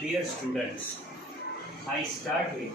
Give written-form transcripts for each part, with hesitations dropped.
Dear students, I start with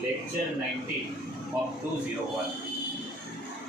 lecture 19 of 201.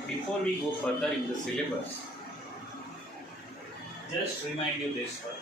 Before we go further in the syllabus, just remind you this one.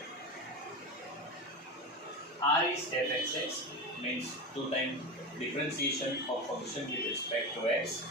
R is fxx, means 2 times differentiation of function with respect to x,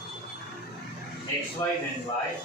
xy then y,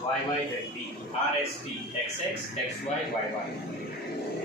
yy then t, rst, xx, xy, yy.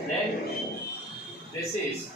Then this is,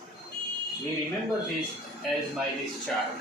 we remember this as by this chart,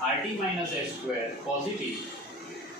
rt minus s square positive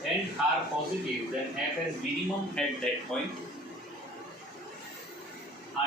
and r positive, then f as minimum at that point,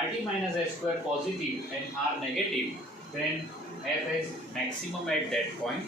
rt minus s square positive and r negative, then f is maximum at that point,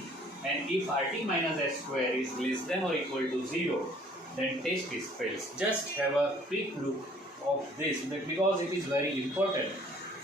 and if rt minus s square is less than or equal to 0, then test is failed. Just have a quick look of this because it is very important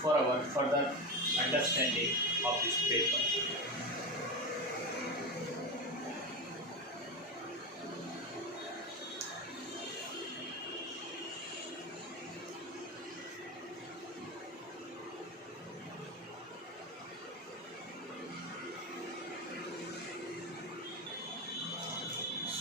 for our further understanding of this paper.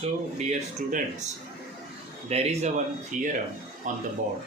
So, dear students, there is a one theorem on the board.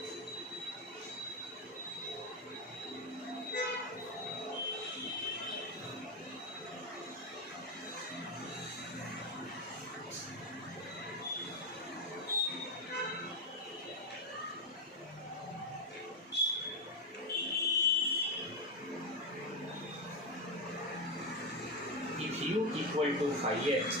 If u equal to phi x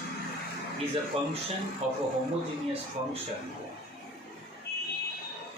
is a function of a homogeneous function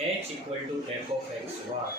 h equal to f of x y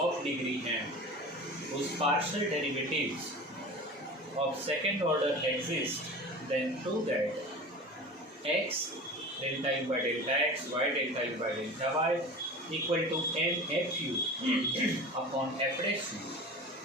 of degree n, whose partial derivatives of second order exist, then prove that x delta u by delta x, y delta u by delta y equal to m fu upon f dash u,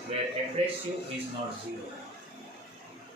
where f dash u is not 0.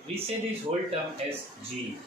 We say this whole term as g.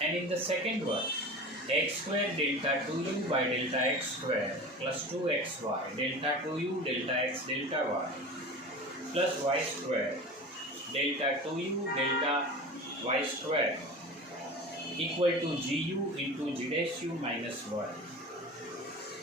And in the second one, x square delta 2u by delta x square plus 2xy delta 2u delta x delta y plus y square delta 2u delta y square equal to gu into g dash u minus 1.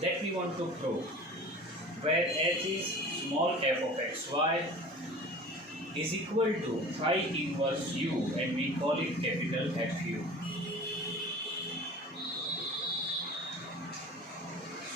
That we want to prove, where h is small f of xy is equal to phi inverse u, and we call it capital Fu.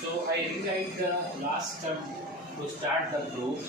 So I rewrite the last term to start the proof.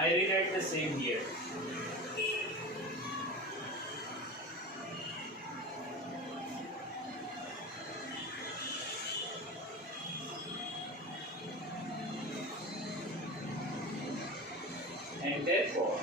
I rewrite the same here. And therefore,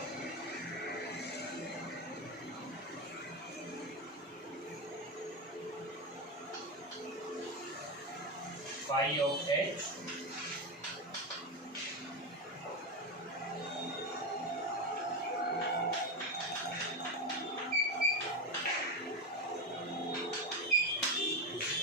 phi of h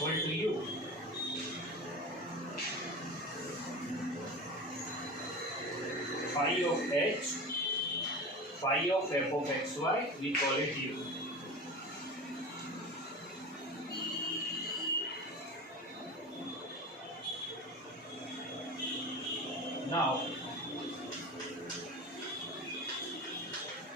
equal to u. Phi of h, phi of f of xy, we call it u. Now,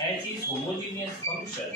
h is homogeneous function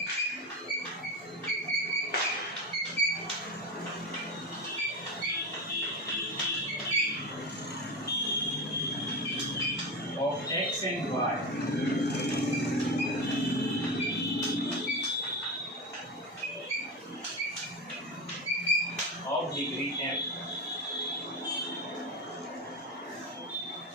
of degree m.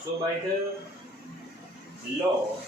So by the law,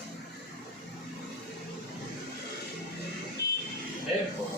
therefore,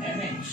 mh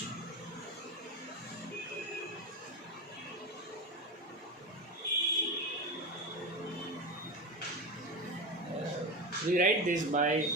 we write this by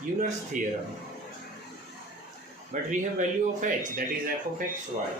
Euler's theorem, but we have value of h, that is f of xy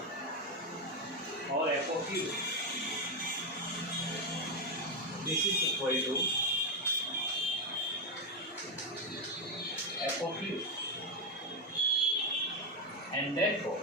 or f of u. This is equal to f of u, and therefore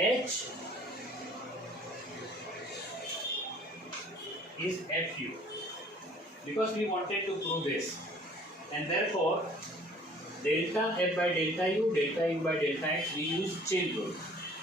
h is fu, because we wanted to prove this, and therefore delta f by delta u by delta x, we use chain rule.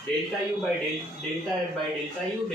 Delta u by delta f by delta u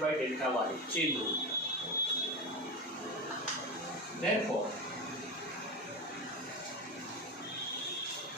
by delta y, chain rule. Therefore,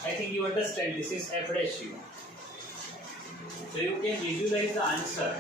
I think you understand this is f dash u. So you can visualize the answer.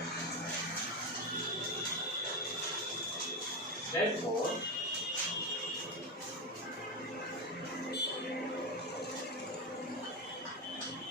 Therefore,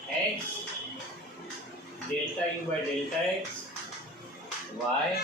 x delta u by delta x y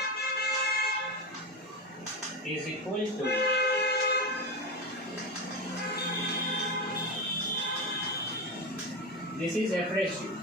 is equal to this is f dash u.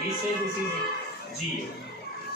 We say this is G.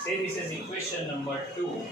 Say this is equation number 2.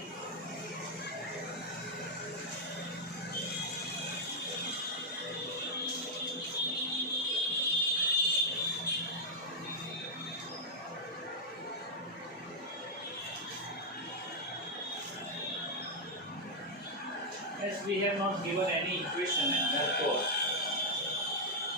As we have not given any equation, and therefore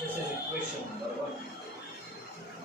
this is equation number 1.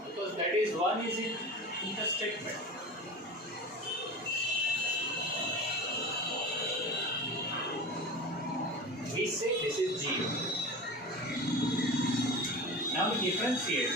Because that is one is in the statement. We say this is 0. Now we differentiate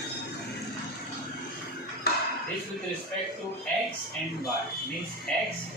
this with respect to x and y. Means x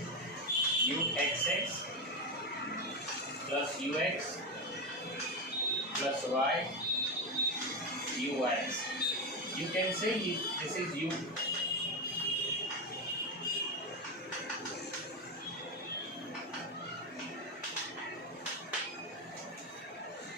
uxx plus ux plus y uys. You can say this is u.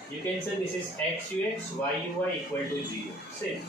You can say this is x ux y uy equal to 0. Same.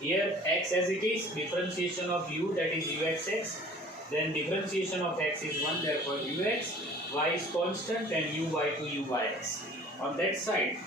Here x as it is, differentiation of u, that is uxx, then differentiation of x is 1, therefore ux, y is constant, and uy to uyx. On that side,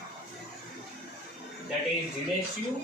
that is g dash u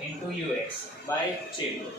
into ux by chain rule.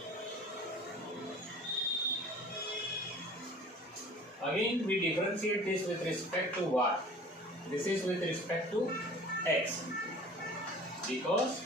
Again we differentiate this with respect to y. This is with respect to x, because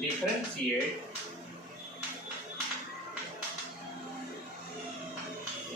differentiate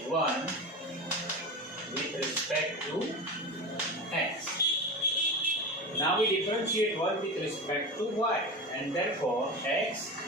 1 with respect to x. Now we differentiate 1 with respect to y, and therefore x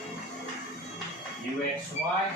uxy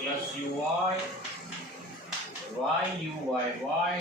plus uy y uyy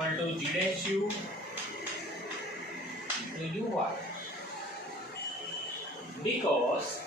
equal to g dash u into uy, because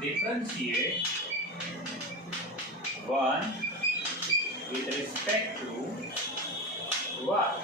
differentiate 1 with respect to y.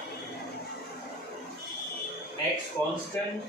X constant,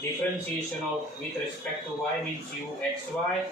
differentiation of with respect to y means u xy.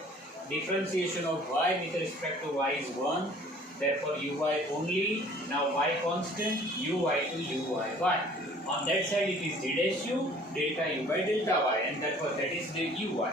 Differentiation of y with respect to y is 1. Therefore, uy only. Now y constant, uy to uyy. On that side, it is d dash u delta u by delta y, and therefore that is the uy.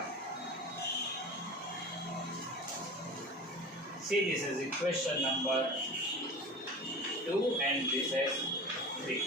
See, this is equation number 2 and this is 3.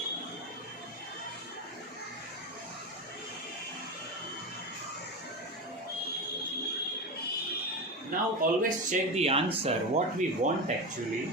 Now always check the answer, what we want actually.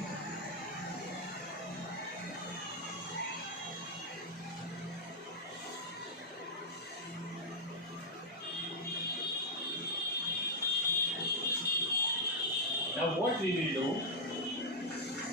Now what we will do,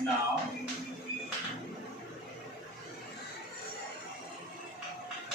now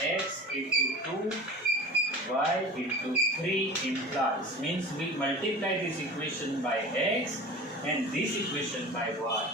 x into 2 y into 3 implies, means we multiply this equation by x and this equation by y,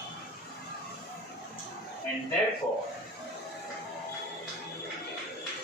and therefore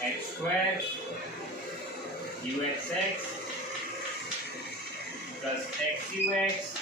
x square uxx plus xux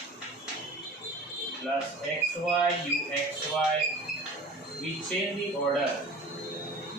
plus xy uxy, we change the order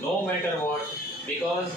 no matter what, because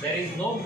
there is no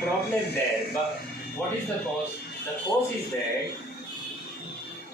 problem there. But what is the cause? The cause is there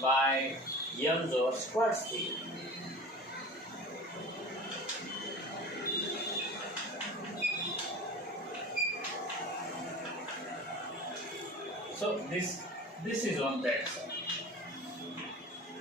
by Young's or Schwartz theory. So this is on that side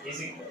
is equal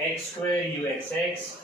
x square uxx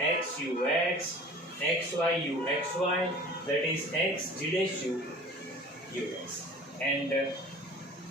x ux xy uxy, that is x g dash u ux, and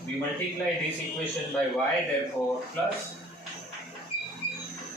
we multiply this equation by y, therefore plus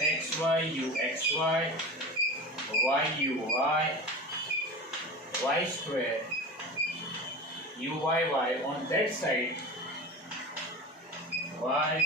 xy uxy y uy y square uyy, on that side y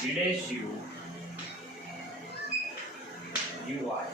g dash u uy.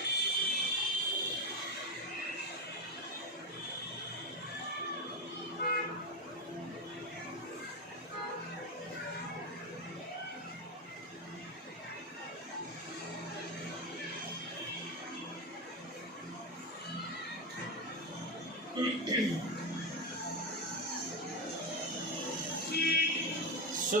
So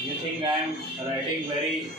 you think I am writing very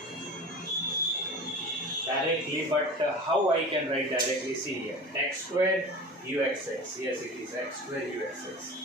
directly, but how I can write directly? See here, x square uxx. Yes, it is x square uxx.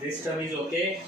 This term is okay.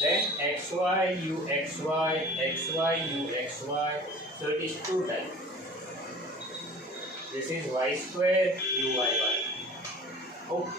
Then xy uxy xy uxy. So it is 2 times. This is y square uyy. Oh,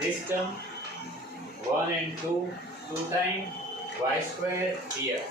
this term 1 and 2 times y square here.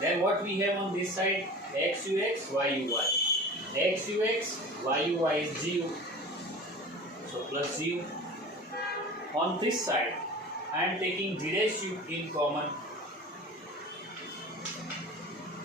Then what we have on this side, x ux y uy. X ux y uy is gu. So plus gu. On this side, I am taking g dash u in common.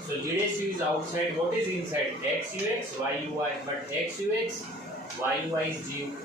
So g dash u is outside. What is inside? X ux y uy. But x ux y uy is gu.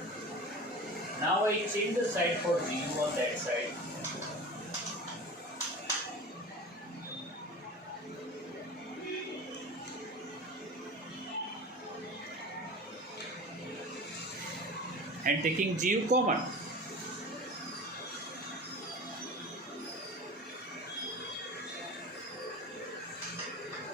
Now I change the side for gu on that side. and taking GU common.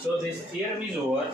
So this theorem is over.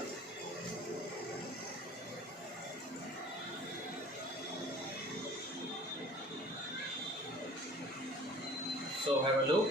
So have a look.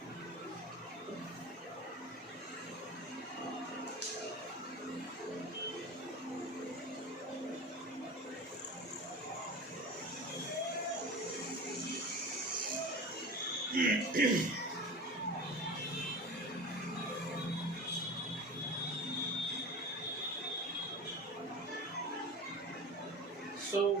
So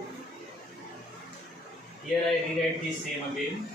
here I rewrite this same again.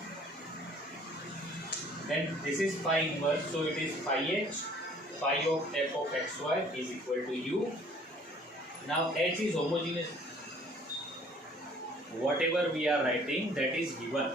Then this is phi inverse, so it is phi h, phi of f of xy is equal to u. Now h is homogeneous. Whatever we are writing, that is given,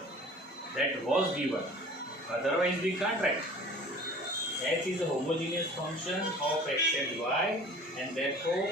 that was given. Otherwise we can't write. H is a homogeneous function of x and y, and therefore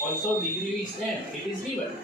also degree is n. It is given.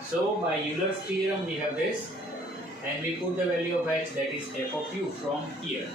So by Euler's theorem we have this, and we put the value of h, that is f of u, from here.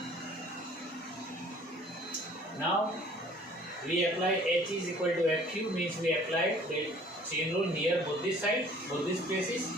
Now we apply h is equal to fq, means we apply the chain rule near both this side, both these places.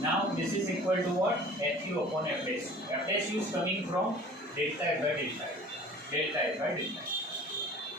Now this is equal to what? Fu upon fs. Fs is coming from delta f by delta f. Delta f by delta f.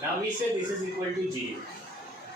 Now we say this is equal to g.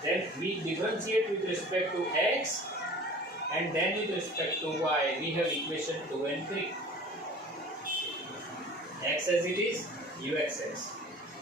Then we differentiate with respect to x, and then with respect to y we have equation 2 and 3. X as it is, uxx.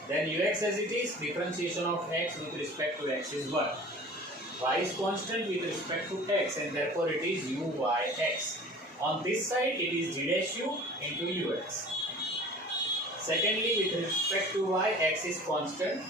Then ux as it is, differentiation of x with respect to x is 1. Y is constant with respect to x, and therefore it is uyx. On this side it is g dash u into ux. Secondly, with respect to y, x is constant.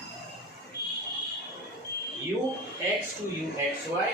Ux to uxy.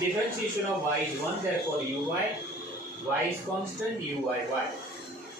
Differentiation of y is 1, therefore uy. Y is constant, uyy.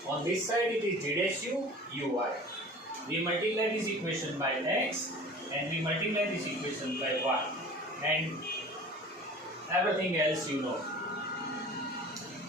On this side it is g dash u, uy. We multiply this equation by x, and we multiply this equation by y, and everything else you know.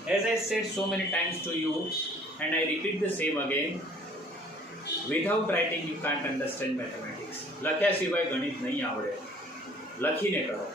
As I said so many times to you, and I repeat the same again, without writing you can't understand mathematics. લખ્યા સિવાય ગણિત નહીં આવડે. લખીને કરો.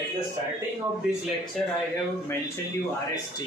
At the starting of this lecture, I have mentioned you RST,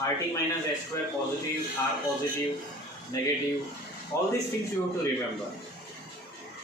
RT minus S square positive, R positive, negative. All these things you have to remember.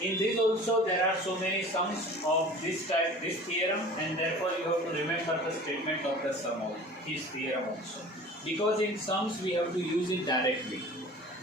In this also there are so many sums of this type, this theorem, and therefore you have to remember the statement of the sum of this theorem also. Because in sums we have to use it directly.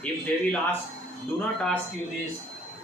If they will ask, do not ask you this,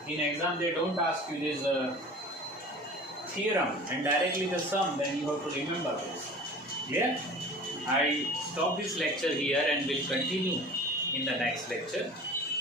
in exam they don't ask you this theorem and directly the sum, then you have to remember this. Clear? I stop this lecture here and will continue in the next lecture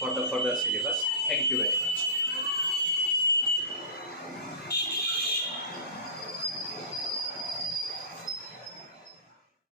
for the further syllabus. Thank you very much.